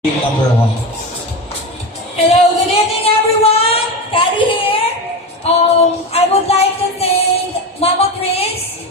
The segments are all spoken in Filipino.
Number one. Hello, good evening everyone. Kari here. I would like to thank Mama Chris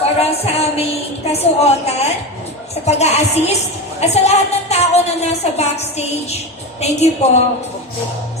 para sa aming kasuotan, sa pag-a-assist, at sa lahat ng tao na nasa backstage. Thank you po.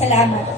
Salamat.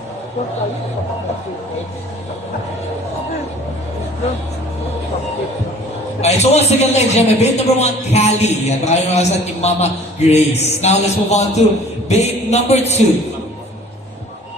Alright, so once again, ladies and gentlemen, babe number one, Callie. At maraming maraming team Mama Grace. Now let's move on to babe number two.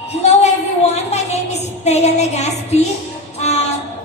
Hello everyone, my name is Thea Legaspi.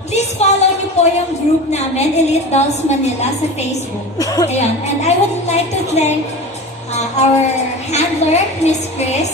Please follow niyo po yung group namin, Elite Dolls Manila, sa Facebook. Ayan. And I would like to thank our handler, Miss Chris,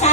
sa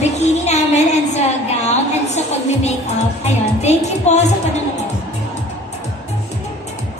bikini namin and sa gown and sa pag-makeup. Ayan. Thank you po sa panonood.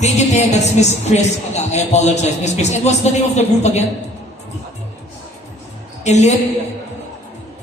Thank you, Tia. That's Miss Chris. I apologize, Miss Chris. And what's the name of the group again? Elite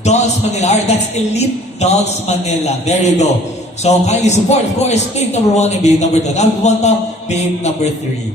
Dolls Manila. Alright, that's Elite Dolls Manila. There you go. So kindly support, of course, babe number one and babe number two. Now we want to babe number three.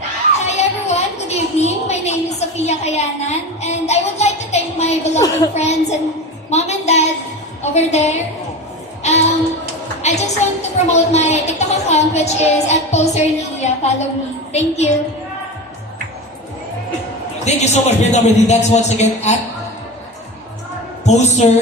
Hi everyone, good evening. My name is Sofia Kayanan and I would like to thank my beloved friends and mom and dad over there. I just want to promote my TikTok account which is at @posternia. Follow me. Thank you. Thank you so much, babe number three. That's once again at Poster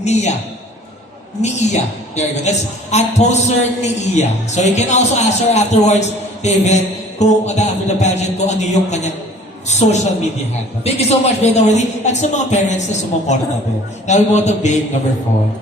Nia. There you go. That's at Poster Nia. So you can also ask her afterwards, David, kung after the pageant, kung ano yung kanyang social media handle. Thank you so much, babe number three. At sa mga parents na sumuporta natin. Now we go to babe number four.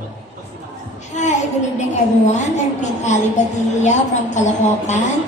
Hi, good evening everyone. I'm Queen Ali Badilla from Caloocan.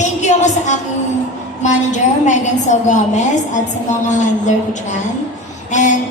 Thank you ako sa aking manager, Megan So Gomez, at sa mga handler ko dyan. And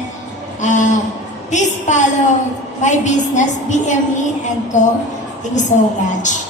please follow my business, BME & Co. Thank you so much.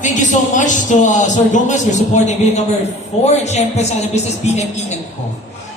Thank you so much to Sir Gomez for supporting babe number four. And syempre sa ating business, BME & Co.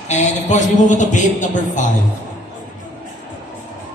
And of course, we move on to babe number five.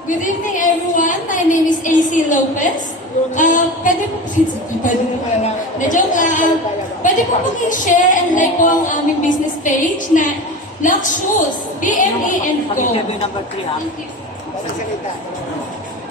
Good evening everyone. My name is AC Lopez. Pwede po pwede po mag-share and like po ang aming business page na Lux Shoes, BME & Co. Thank you.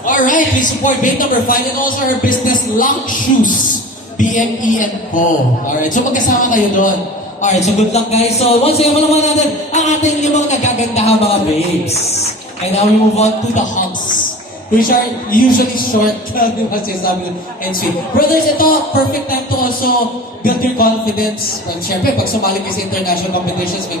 Alright, we support babe number 5 and also her business, Lux Shoes, BME & Co. Alright, so magkasama kayo doon. Alright, so good luck guys. So once again, malaman natin ang ating limang nagagandahang mga babes. And now we move on to the humps, which are usually short, and sweet. Brothers, ito, perfect time to also build your confidence. And syempre, pag sumali kayo sa international competitions, may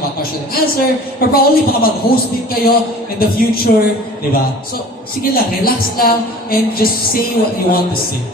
mga question and answer, or probably baka mag-host din kayo in the future, di ba? So, sige lang, relax lang, and just say what you want to say.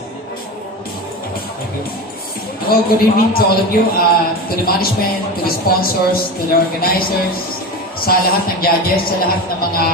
Well, good evening to all of you, to the management, to the sponsors, to the organizers, sa lahat ng judges, sa lahat ng mga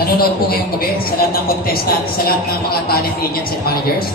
nanonood po ngayong gabi, sa lahat ng contestants, sa lahat ng mga talent agents and managers.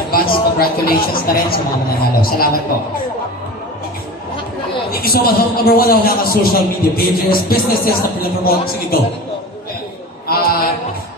Advance congratulations na rin sa mga mananalo. Salamat po. Thank you so much. Number one, wala kang social media pages, businesses na pinapromote. Sige, go.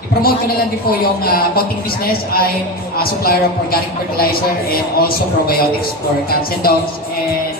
I-promote ko na lang din po yung potting business. I'm a supplier of organic fertilizer and also probiotics for cats and dogs. And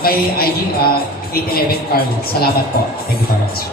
by IG, 811 Carl. Salamat po. Thank you very much.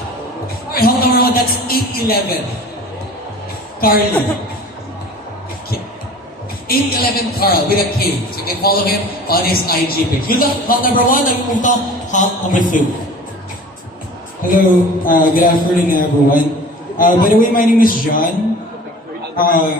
Alright, home number one, that's 811. Carly. 811 Carl with a K. So you can follow him on his IG page. Good luck, home number one. Nagpunta to home number two. Hello, good afternoon everyone. By the way, my name is John.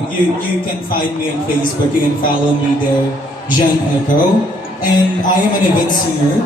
You can find me on Facebook. You can follow me there, John Echo. And I am an event singer.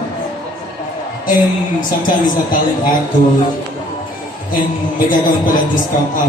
And sometimes a talent actor. And may gagawin pala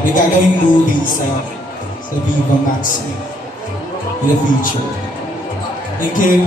may gagawin movie sa Viva Max in the future. Thank you.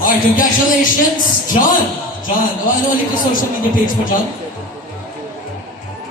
Alright, congratulations, John! Ano ulit yung social media page mo, John?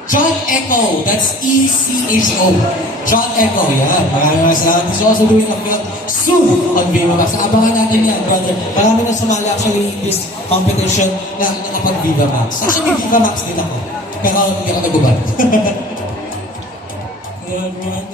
John Echo, that's E-C-H-O. John Echo, yeah. Maraming salamat. He's also doing a film soon on Viva Max. Abangan natin yan, brother. Marami na sumali actually in this competition na nakapag-Viva Max. Actually, may Viva Max din ako. Pero hindi ako nagubad. Hello everyone,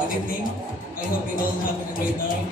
good evening. I hope you all have a great night.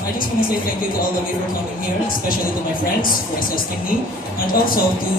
I just want to say thank you to all of you for coming here, especially to my friends for assisting me, and also to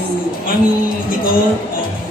Mami, Nico,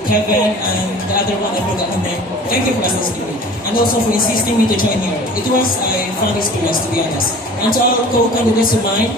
Kevin, and the other one I forgot her name. Thank you for assisting me, and also for insisting me to join here. It was a fun experience, to be honest. And to all co-candidates of mine,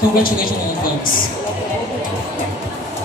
congratulations in advance.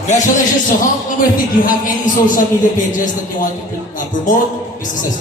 Congratulations to Hunk number 3. Do you have any social media pages that you want to promote? Businesses.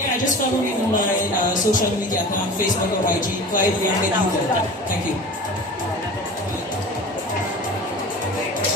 Yeah, just follow me on my social media account, Facebook or IG, Clyde Young and Hugo. Thank you.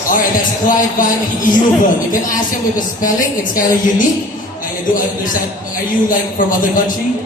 Alright, that's Clyde Van Euvel. You can ask him with the spelling, it's kind of unique. I do understand. Are you like from other country?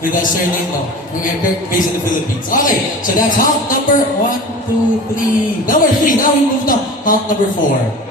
With that surname? No. We're based in the Philippines. Okay, so that's Hunk number 1, 2, 3. Number 3, now we move to Hunk number 4.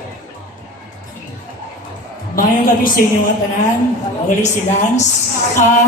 Mayang gabi sa inyo mga tanan. Wali si Lance.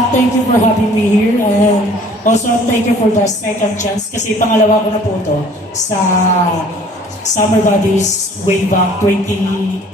Thank you for having me here. And also, thank you for the second chance. Kasi pangalawa ko na po ito sa Summer Buddies way back 2018.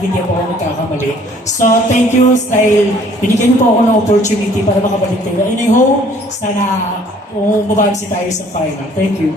Hindi po ako nagkakamali. So, thank you dahil binigyan niyo po ako ng opportunity para makabalik tayo. And I hope sana mabalansi tayo sa final. Thank you.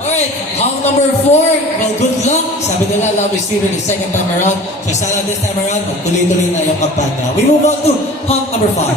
Alright, Hunk number 4. Well, good luck. Sabi nila, love is Steven the second time around. So sana this time around, tuloy-tuloy na yung kampanya. We move on to Hunk number 5.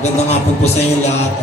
Magandang hapon po sa inyo lahat.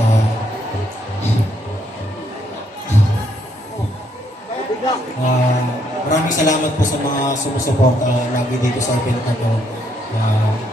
Maraming salamat po sa mga sumusuporta lagi dito sa event na to.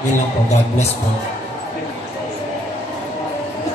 Yun lang po. God bless po.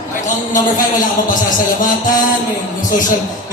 Alright, Hunk number 5, wala ka pa pasasalamatan.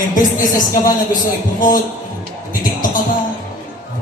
May businesses ka ba na gusto i-promote? Titiktok ka ba?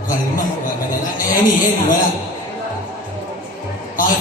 Kalma, wala na. Any, wala.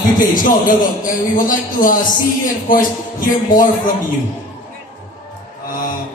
FB page, go. We would like to see you and of course, hear more from you.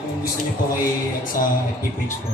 Kung gusto niyo po sa FB page ko,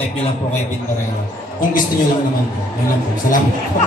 type niyo lang po kay Vin Barrera. Kung gusto niyo lang naman po. Yun lang po. Salamat po.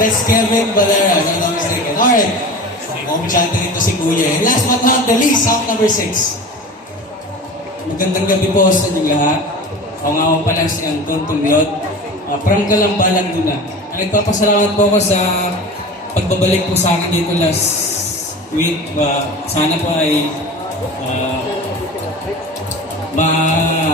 That's Kevin Valera, if I'm not mistaken. Alright. Kumchante rin to si Kuya. And last but not the least, Hunk number 6. Magandang gabi po sa inyo lahat. Ako nga po pala si Anton Tumyot. Parang kalambalan doon na. Nagpapasalamat po ako sa pagbabalik po sa akin dito last week. Sana po ay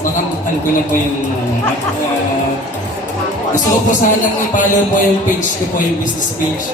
makambutan ko na po yung gusto ko po sanang i-follow po yung page ko po, yung business page.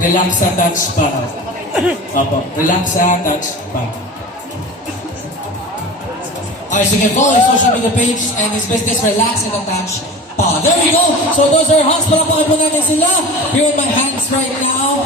Relaxa Touch Pa. Opo, Relaxa Touch Pa. Alright, so you can follow his social media page and his business, Relax and Attach Pa. There we go! So those are Hunks. Palapakan po natin sila. Here in my hands right now.